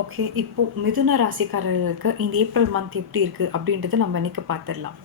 Okay. இப்போ மிதுன ராசிக்காரர்களுக்கு இந்த ஏப்ரல் மந்த் எப்படி இருக்கு அப்படின்றத நம்ம இன்னைக்கு பார்த்துடலாம்.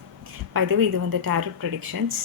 பை த வே இது வந்து டாரட் ப்ரெடிக்ஷன்ஸ்.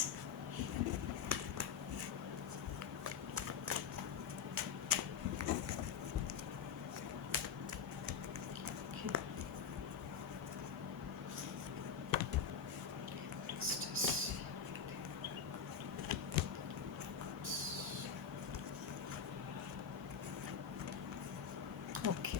ஓகே,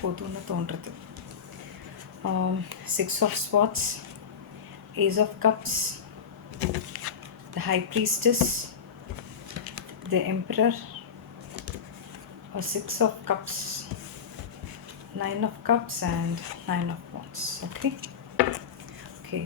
போதும்னு தோன்றுறது. 6 of Swords, Ace of Cups, the High Priestess, the Emperor, or 6 of Cups, 9 of Cups, and 9 of Wands. Okay. Okay.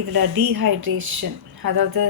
இதில் டீஹைட்ரேஷன், அதாவது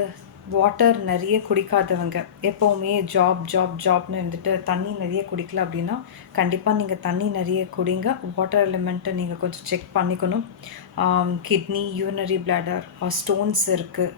வாட்டர் நிறைய குடிக்காதவங்க, எப்போவுமே ஜாப்னு இருந்துட்டு தண்ணி நிறைய குடிக்கல அப்படின்னா கண்டிப்பாக நீங்கள் தண்ணி நிறைய குடிங்க. வாட்டர் எலிமெண்ட்டை நீங்கள் கொஞ்சம் செக் பண்ணிக்கணும். கிட்னி, யூரினரி பிளாடர், ஸ்டோன்ஸ் இருக்குது,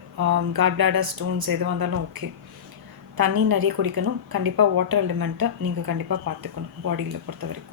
காட் பிளாடர் ஸ்டோன்ஸ் எதுவாக இருந்தாலும் ஓகே. தண்ணி நிறைய குடிக்கணும். கண்டிப்பாக வாட்டர் எலிமெண்ட்டை நீங்கள் கண்டிப்பாக பார்த்துக்கணும் பாடியில் பொறுத்த வரைக்கும்.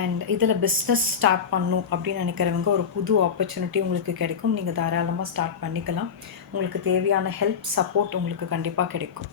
அண்ட் இதில் பிஸ்னஸ் ஸ்டார்ட் பண்ணணும் அப்படின்னு நினைக்கிறவங்க ஒரு புது ஆப்பர்ச்சுனிட்டி உங்களுக்கு கிடைக்கும். நீங்கள் தாராளமாக ஸ்டார்ட் பண்ணிக்கலாம். உங்களுக்கு தேவையான ஹெல்ப், சப்போர்ட் உங்களுக்கு கண்டிப்பாக கிடைக்கும்.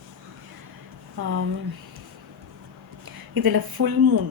இதில் ஃபுல் மூன்,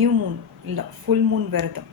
நியூ மூன் இல்லை, ஃபுல் மூன் விரதம்,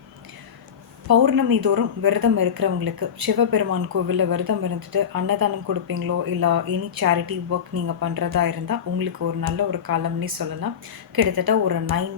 பௌர்ணமி தோறும் விரதம் இருக்கிறவங்களுக்கு சிவபெருமான் கோவிலில் விரதம் இருந்துட்டு அன்னதானம் கொடுப்பீங்களோ இல்லை எனி சேரிட்டி ஒர்க் நீங்கள் பண்ணுறதா இருந்தால் உங்களுக்கு ஒரு நல்ல ஒரு காலம்னே சொல்லலாம். கிட்டத்தட்ட ஒரு 9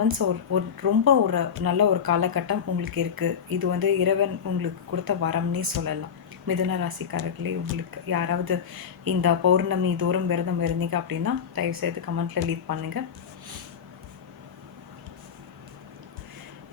months ஒரு ரொம்ப ஒரு நல்ல ஒரு காலகட்டம் உங்களுக்கு இருக்குது. இது வந்து இறைவன் உங்களுக்கு கொடுத்த வரம்னே சொல்லலாம். மிதுன ராசிக்காரர்களே, உங்களுக்கு யாராவது இந்த பௌர்ணமி தோறும் விரதம் இருந்தீங்க அப்படின்னா தயவுசெய்து கமெண்ட்டில் லீவ் பண்ணுங்கள்.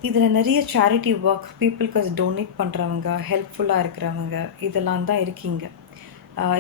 இதில் நிறைய சேரிட்டி ஒர்க், பீப்புளுக்கு டொனேட் பண்ணுறவங்க, ஹெல்ப்ஃபுல்லாக இருக்கிறவங்க இதெல்லாம் தான் இருக்கீங்க.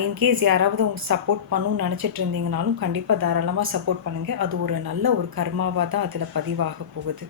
இன்கேஸ் யாராவது உங்களுக்கு சப்போர்ட் பண்ணணும்னு நினச்சிட்டு இருந்தீங்கனாலும் கண்டிப்பாக தாராளமாக சப்போர்ட் பண்ணுங்கள். அது ஒரு நல்ல ஒரு கர்மாவாக தான் அதில் பதிவாக போகுது.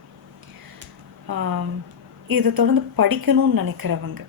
இதை தொடர்ந்து படிக்கணும்னு நினைக்கிறவங்க,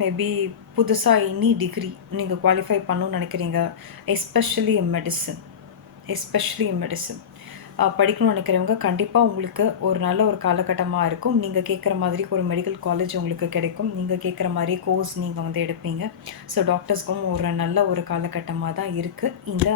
மேபி புதுசாக எனி டிகிரி நீங்கள் குவாலிஃபை பண்ணணும்னு நினைக்கிறீங்க, எஸ்பெஷலி இன் மெடிசன் படிக்கணும்னு நினைக்கிறவங்க கண்டிப்பாக உங்களுக்கு ஒரு நல்ல ஒரு காலகட்டமாக இருக்கும். நீங்கள் கேட்குற மாதிரி ஒரு மெடிக்கல் காலேஜ் உங்களுக்கு கிடைக்கும். நீங்கள் கேட்குற மாதிரி கோர்ஸ் நீங்கள் வந்து எடுப்பீங்க. ஸோ டாக்டர்ஸ்க்கும் ஒரு நல்ல ஒரு காலகட்டமாக தான் இருக்குது இந்த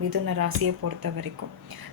மிதுன ராசியை பொறுத்த வரைக்கும்.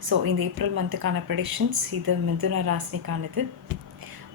ஸோ இந்த ஏப்ரல் மந்த்துக்கான ப்ரெடிக்ஷன்ஸ் இது மிதுன ராசிக்கானது.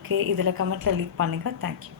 ஓகே, இதில் கமெண்ட்டில் லீவ் பண்ணுங்கள். தேங்க்யூ.